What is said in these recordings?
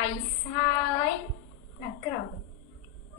சாய் சாய் நக்கறாங்க.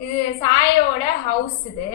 இது சாயோட ஹவுஸ். இது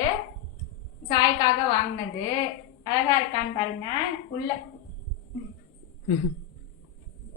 சாய்க்காக வாங்கினது. அழகா இருக்கான்னு பாருங்க.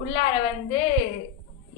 உள்ளார வந்து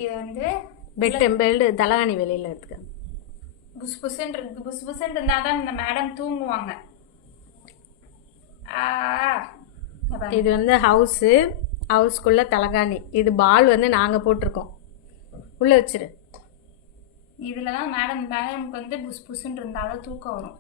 இது வந்து பெல்ட் தலகாணி வெளியில இருக்கு. புஸ் புஸ்ன்னு இருக்கு. புஸ் புஸ்ன்னு இருந்தாதான் இந்த மேடம் தூங்குவாங்க. இது வந்து ஹவுஸ்க்குள்ள தலகாணி. இது பால் வந்து நாங்க போட்டிருக்கோம். உள்ள வச்சிரு. இதுலதான் மேடம்க்கு வந்து புஸ் புஸ்ன்னு இருந்தாலும் தூக்கம் வரும்.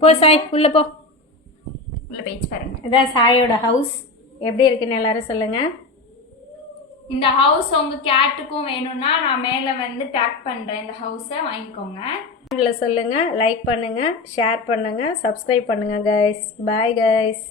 போ சாய், உள்ள போ. உள்ள போயிடுச்சு பாருங்க. இதான் சாயோட ஹவுஸ். எப்படி இருக்குன்னு எல்லாரும் சொல்லுங்க. இந்த ஹவுஸ் உங்க கேட்டுக்கும் வேணும்னா நான் மேல வந்து டேக் பண்றேன். இந்த ஹவுஸை வாங்கிக்கோங்க. சொல்லுங்க, லைக் பண்ணுங்க, ஷேர் பண்ணுங்க, சப்ஸ்கிரைப் பண்ணுங்க கைஸ். Bye guys.